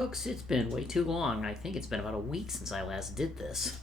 Folks, it's been way too long. I think it's been about a week since I last did this.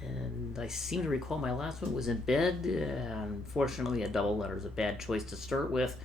And I seem to recall my last one was in bed. Unfortunately, a double letter is a bad choice to start with.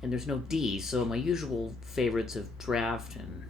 And there's no D, so my usual favorites of draft and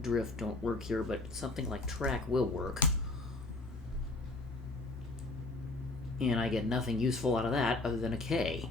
drift don't work here, but something like track will work. And I get nothing useful out of that other than a K.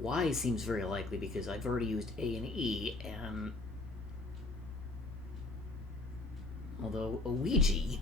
Y seems very likely because I've already used A and E, and although a Ouija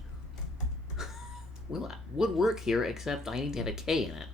would work here, except I need to have a K in it.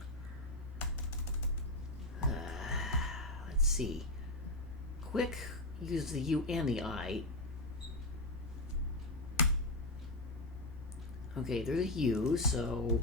Let's see. Quick, use the U and the I. Okay, there's a U, so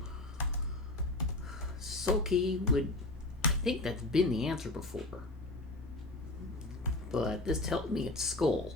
sulky would... I think that's been the answer before. But this tells me it's skull.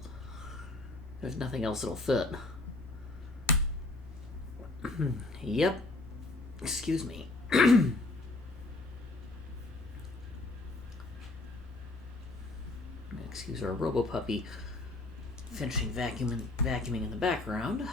There's nothing else that'll fit. Yep. Excuse me. Excuse our robo-puppy finishing vacuuming in the background.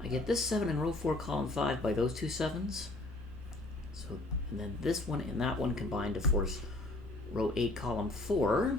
I get this 7 in row 4, column 5 by those two 7s. So, and then this one and that one combined to force row 8, column 4.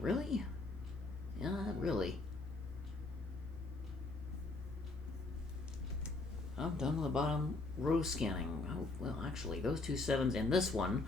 Really? Yeah, really. I'm done with the bottom row scanning. Oh, well, actually, those two 7s and this one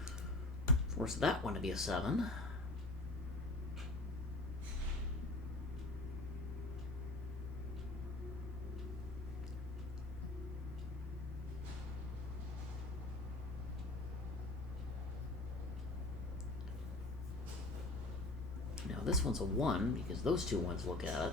force that one to be a 7. Now this one's a 1 because those two 1s look at it.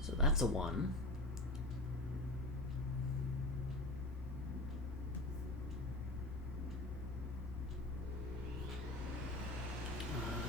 So that's a 1.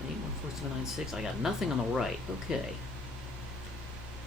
8, 1, 4, 7, 9, 6. I got nothing on the right. Okay.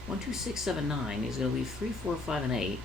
1, 2, 6, 7, 9 is going to leave 3, 4, 5, and 8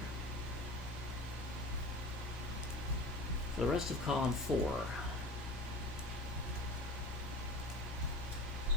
for the rest of column 4.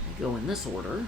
I go in this order.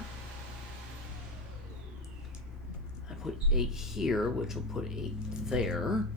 I put 8 here, which will put 8 there.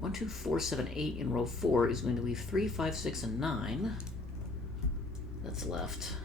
1, 2, 4, 7, 8 in row 4 is going to leave 3, 5, 6, and 9. That's left.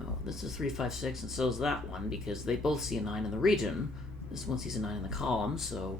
Oh, this is 3, 5, 6, and so is that one, because they both see a 9 in the region. This one sees a 9 in the column, so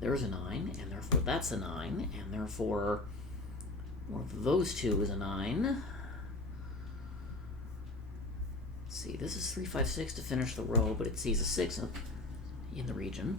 there's a 9, and therefore that's a 9, and therefore one of those two is a 9. Let's see, this is 3, 5, 6 to finish the row, but it sees a 6 in the region.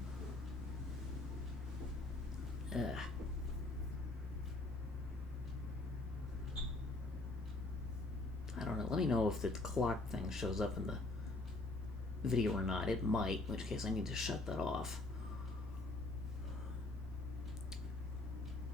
I don't know, let me know if the clock thing shows up in the video or not. It might, in which case I need to shut that off.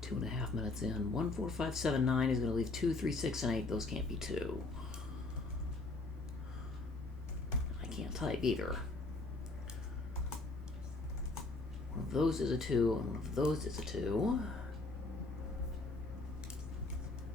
2.5 minutes in. 1, 4, 5, 7, 9 is going to leave 2, 3, 6, and 8. Those can't be 2. I can't type either. One of those is a 2, and one of those is a 2.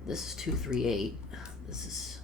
This is 2, 3, 8. This is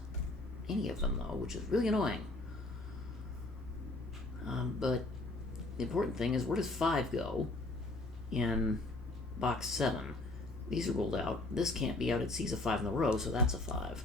any of them, though, which is really annoying. But the important thing is, where does 5 go in box 7? These are ruled out. This can't be out. It sees a 5 in the row, so that's a 5.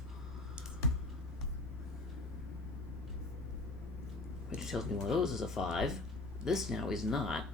Which tells me one of those is a 5. This now is not.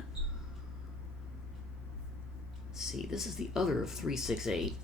Let's see, this is the other of 3, 6, 8.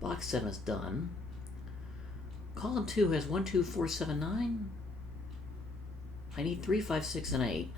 Box 7 is done. Column 2 has 1, 2, 4, 7, 9. I need 3, 5, 6, and 8.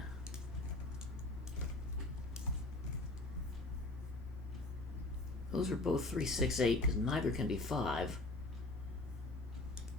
Those are both 3, 6, 8, because neither can be 5.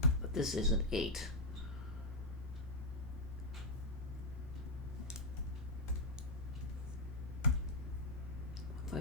But this isn't 8.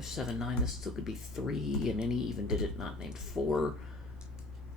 579, this still could be 3 and any even digit not named 4.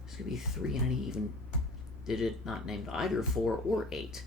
This could be 3 and any even digit not named either 4 or 8.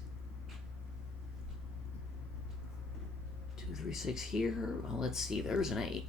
2, 3, 6 here. Well, let's see. There's an 8.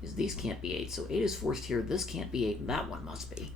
Because these can't be 8. So 8 is forced here. This can't be 8, and that one must be.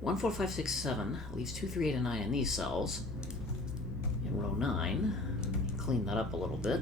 One, 4, 5, 6, 7 leaves 2, 3, 8, and 9 in these cells. In row 9. Clean that up a little bit.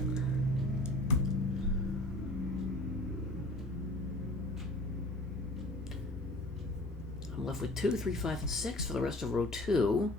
I'm left with 2, 3, 5, and 6 for the rest of row 2.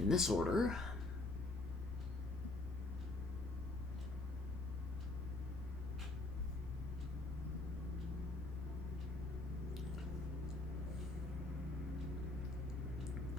In this order.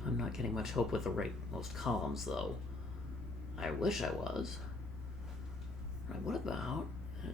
I'm not getting much hope with the rightmost columns, though. I wish I was. All right, what about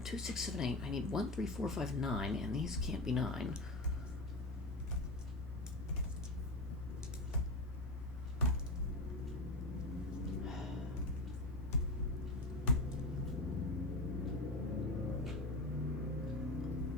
2, 6, 7, 8? I need 1, 3, 4, 5, 9, and these can't be 9.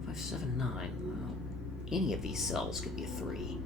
Five, 7, 9. Well, any of these cells could be a 3.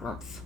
Humph.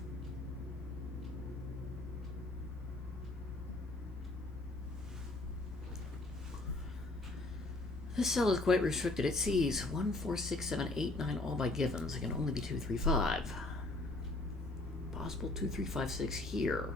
This cell is quite restricted. It sees 1, 4, 6, 7, 8, 9 all by givens. It can only be 2, 3, 5. Possible 2, 3, 5, 6 here.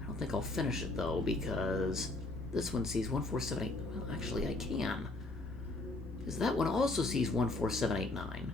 I don't think I'll finish it though, because this one sees 1, 4, 7, 8. Well, actually I can. Because that one also sees 1, 4, 7, 8, 9.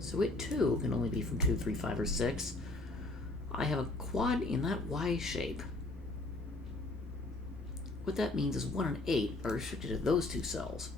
So it too can only be from 2, 3, 5, or 6. I have a quad in that Y shape. What that means is 1 and 8 are restricted to those two cells.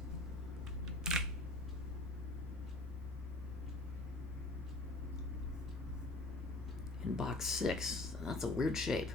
In box 6, that's a weird shape.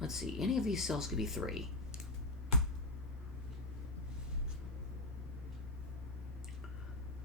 Let's see, any of these cells could be 3.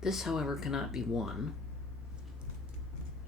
This, however, cannot be 1.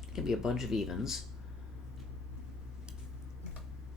It can be a bunch of evens.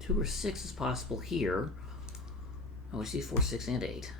2 or 6 is possible here. Oh, we see 4, 6, and 8.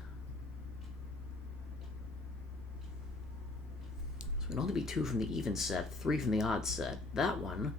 So it can only be 2 from the even set, 3 from the odd set. That one,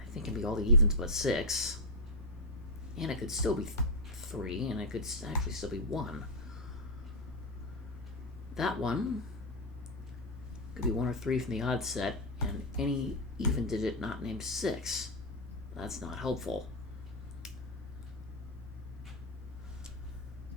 I think, can be all the evens but 6. And it could still be 3, and it could actually still be 1. That one could be 1 or 3 from the odd set, and any even digit not named 6. That's not helpful.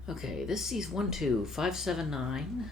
Okay, this sees 1, 2, 5, 7, 9.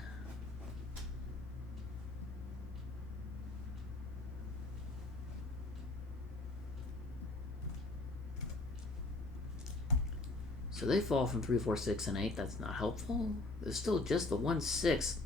So they fall from 3, 4, 6, and 8. That's not helpful. There's still just the 1, 6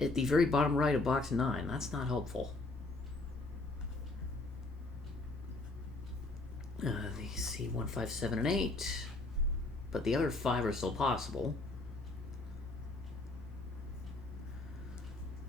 at the very bottom right of box 9. That's not helpful. They see 1, 5, 7, and 8. But the other 5 are still possible.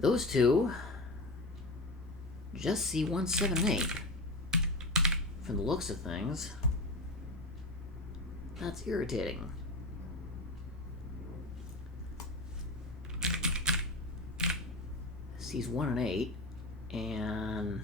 Those two just see 1, 7, and 8. From the looks of things, that's irritating. Sees 1 and 8, and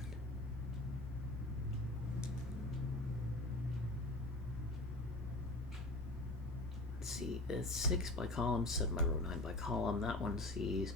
let's see, it's 6 by column, 7 by row, 9 by column. That one sees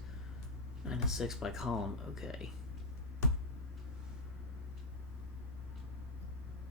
9 and 6 by column. Okay.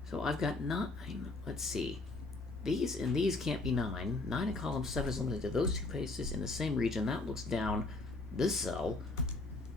So I've got 9. Let's see. These and these can't be 9. 9 in column 7 is limited to those two places in the same region. That looks down this cell.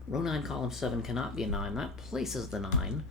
Row 9, column 7 cannot be a 9. That places the 9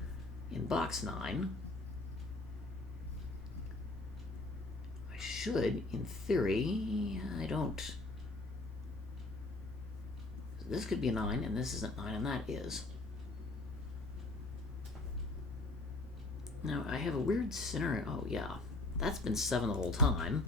in box 9. I should, in theory, I don't. This could be a 9, and this isn't 9, and that is. Now, I have a weird scenario. Oh, yeah. That's been 7 the whole time.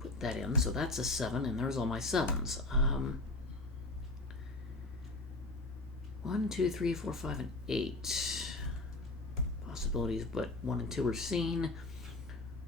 Put that in, so that's a 7, and there's all my 7s. 1, 2, 3, 4, 5, and 8 possibilities, but 1 and 2 are seen.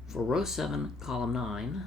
For row 7, column 9,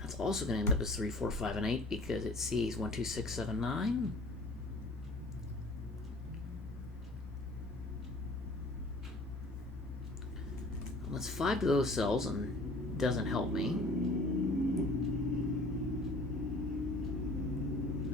that's also going to end up as 3, 4, 5, and 8 because it sees 1, 2, 6, 7, 9. Let's 5 to those cells and doesn't help me.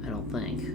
I don't think.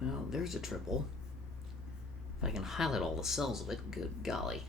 Well, there's a triple. If I can highlight all the cells of it, good golly.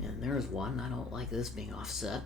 And there's one. I don't like this being offset.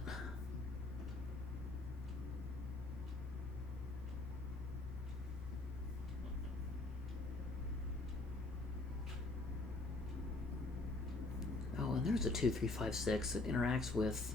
Oh, and there's a 2, 3, 5, 6 that interacts with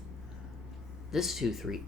this 2, 3,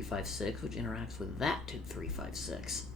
5, 6, which interacts with that 2, 3, 5, 6.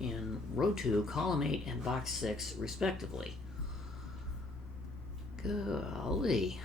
In row 2, column 8, and box 6, respectively. Golly.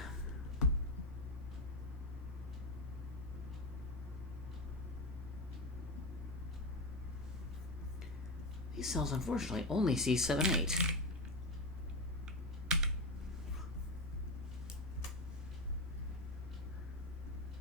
These cells, unfortunately, only see 7, 8.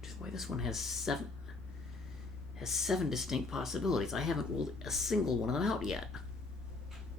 Which is why this one has 7 distinct possibilities. I haven't ruled a single one of them out yet.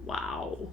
Wow.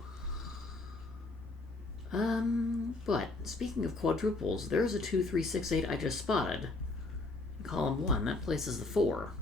But speaking of quadruples, there's a 2, 3, 6, 8 I just spotted. In column 1, that places the 4.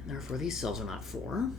And therefore these cells are not 4.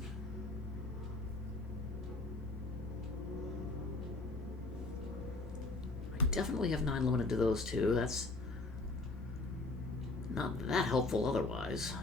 I definitely have 9 limited to those two. That's not that helpful otherwise.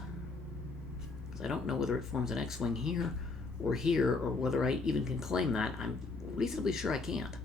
Because I don't know whether it forms an X-wing here, or whether I even can claim that. I'm reasonably sure I can't.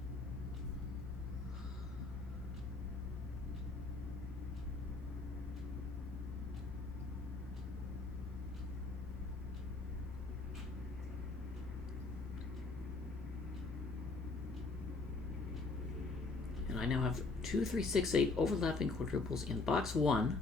And I now have 2, 3, 6, 8 overlapping quadruples in box 1,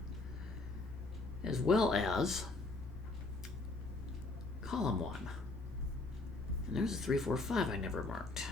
as well as column 1. And there's a 3, 4, 5 I never marked.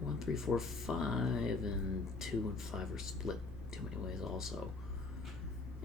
One, 3, 4, 5, and 2 and 5 are split too many ways also.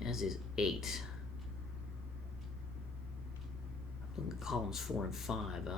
As is 8. Looking at columns 4 and 5.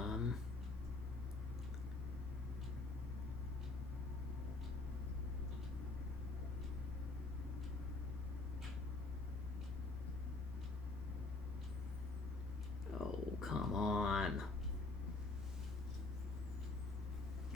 Oh, come on.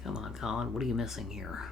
Come on, Colin. What are you missing here?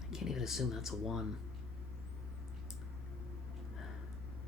I can't even assume that's a 1.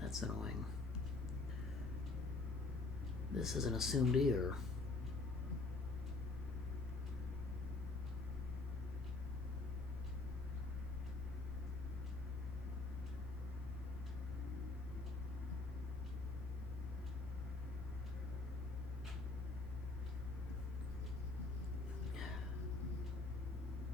That's annoying. This isn't assumed either.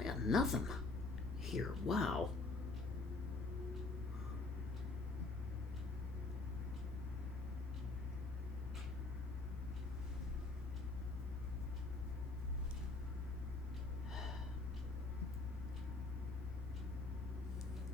I got nothing here. Wow.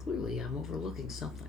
Clearly, I'm overlooking something.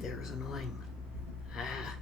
there is annoying. Ah.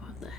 What the?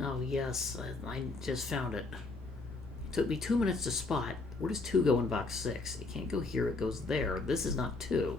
Oh, yes, I just found it. It took me 2 minutes to spot. Where does 2 go in box 6? It can't go here, it goes there. This is not 2.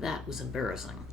That was embarrassing.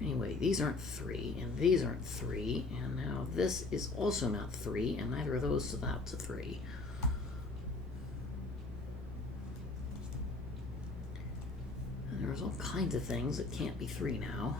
Anyway, these aren't 3, and these aren't 3, and now this is also not 3, and neither of those is out to 3. And there's all kinds of things that can't be 3 now.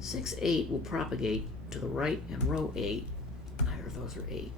6, 8 will propagate to the right in row 8. Neither of those are 8.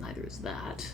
Neither is that.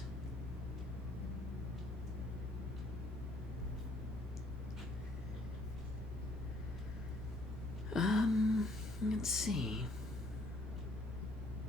Let's see.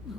Oh,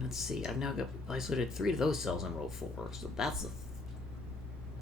let's see. I've now got isolated 3 of those cells in row 4, so that's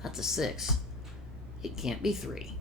a 6. It can't be 3.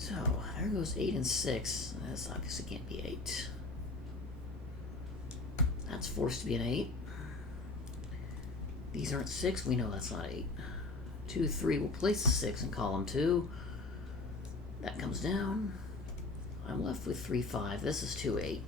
So, there goes 8 and 6. This obviously can't be 8. That's forced to be an 8. These aren't 6. We know that's not 8. 2, 3 will place the 6 in column 2. That comes down. I'm left with 3, 5. This is 2, 8.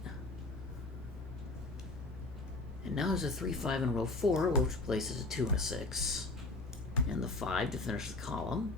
And now there's a 3, 5 in row 4, which places a 2 and a 6. And the 5 to finish the column.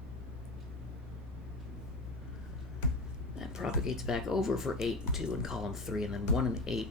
That propagates back over for 8 and 2 in column 3, and then 1 and 8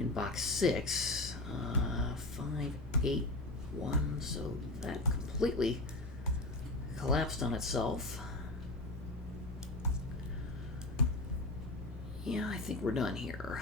in box 6. 5, 8, 1. So that completely collapsed on itself. Yeah, I think we're done here.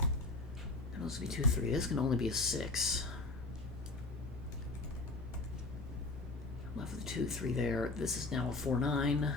That must be 2, 3. This can only be a 6. I'm left with a 2, 3 there. This is now a 4, 9.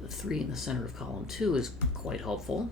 The 3 in the center of column 2 is quite helpful.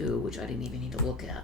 Which I didn't even need to look at.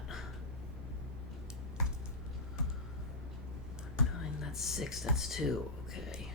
9, that's 6, that's 2. Okay.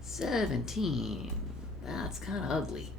17. That's kind of ugly.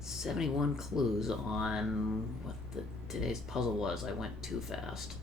71 clues on what today's puzzle was. I went too fast.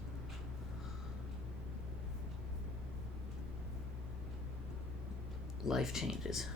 Life changes.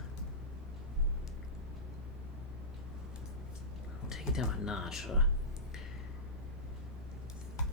I'll take it down a notch.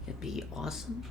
It'd be awesome.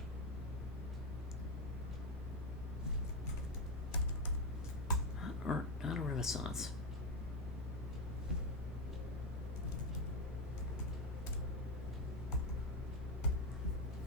Not a Renaissance.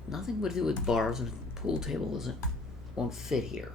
Nothing to do with bars, and a pool table won't fit here.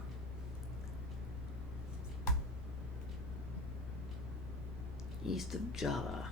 East of Java.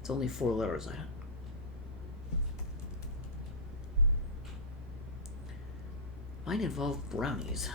It's only 4 letters. Might involve brownies.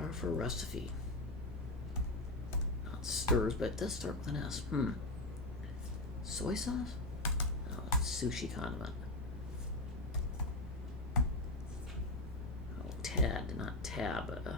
R for recipe. Not stirs, but it does start with an S. Soy sauce? Oh, it's sushi condiment. Oh, tad, not tab.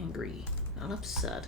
Angry, not upset.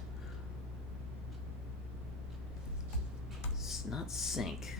It's not sink.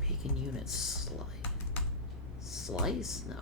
Bacon unit slice. Slice? No.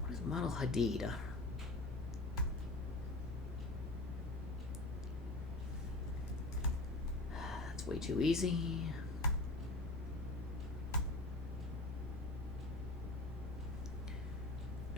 What is model Hadid? That's way too easy.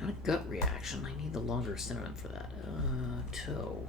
Not a gut reaction. I need the longer synonym for that. Toe.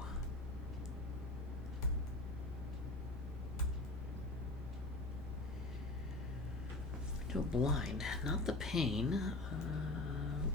Toe blind. Not the pain.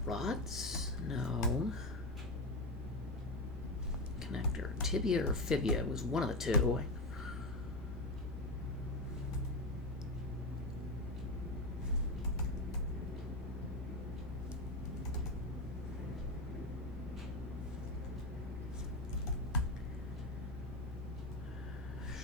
Rods? No. Connector. Tibia or fibia was one of the two.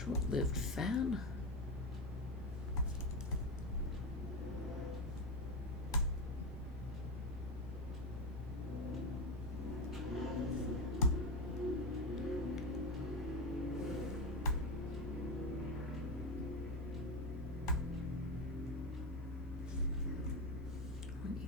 Short-lived fan?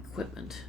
Equipment.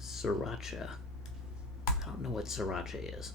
Sriracha. I don't know what sriracha is.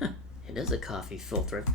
Oh, it is a coffee filter.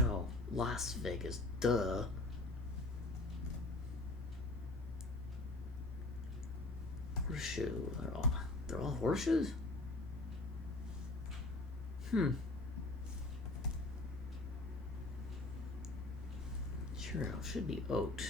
Oh, Las Vegas, duh. Horseshoe. They're all horseshoes? Sure, it should be oat.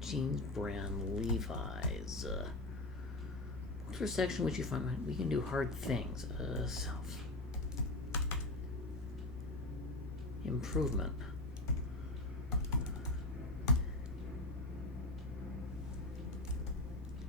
Jeans brand Levi's. What for section would you find? We can do hard things. Self. Improvement.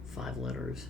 Five letters.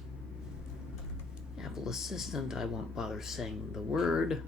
Apple Assistant, I won't bother saying the word.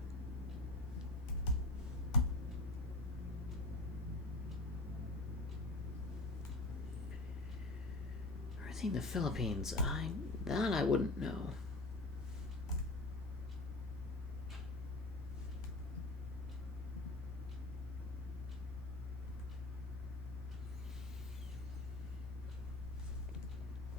I think the Philippines, that I wouldn't know.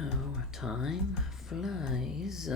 Oh, time flies.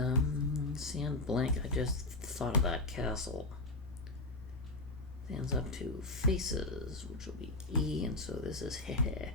Sand blank. I just thought of that castle. Stands up to faces, which will be E, and so this is heh.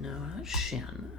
No, not Shen.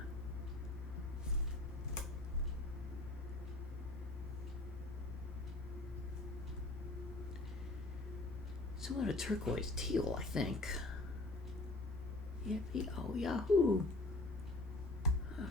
Similar to turquoise, teal, I think. Yippee, oh, yahoo!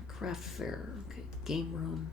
Craft fair, okay, game room.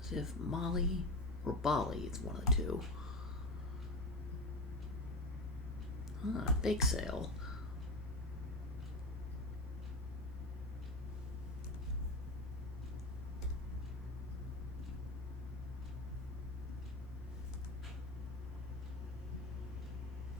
As if Molly or Bali, it's one of the two. Bake sale.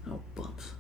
Oh, bumps.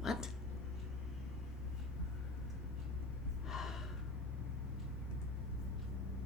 What?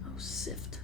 Oh, sift.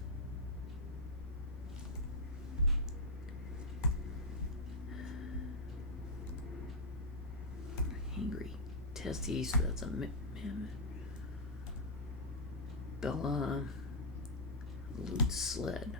Testy, so that's a man. Bella. Loot sled.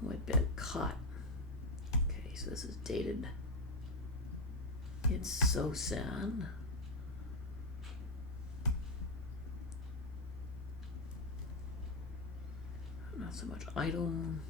White bed cot. Okay, so this is dated. It's so sad. Not so much item.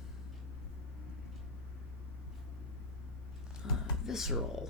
Visceral.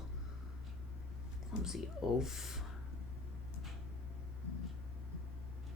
Clumsy oaf.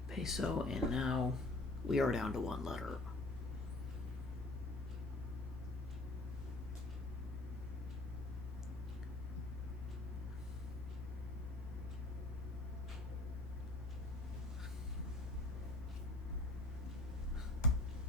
Peso, and now we are down to one letter.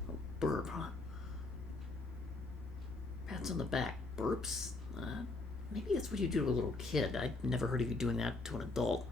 Oh, burp, huh? Pats on the back. Burps? Maybe that's what you do to a little kid. I've never heard of you doing that to an adult.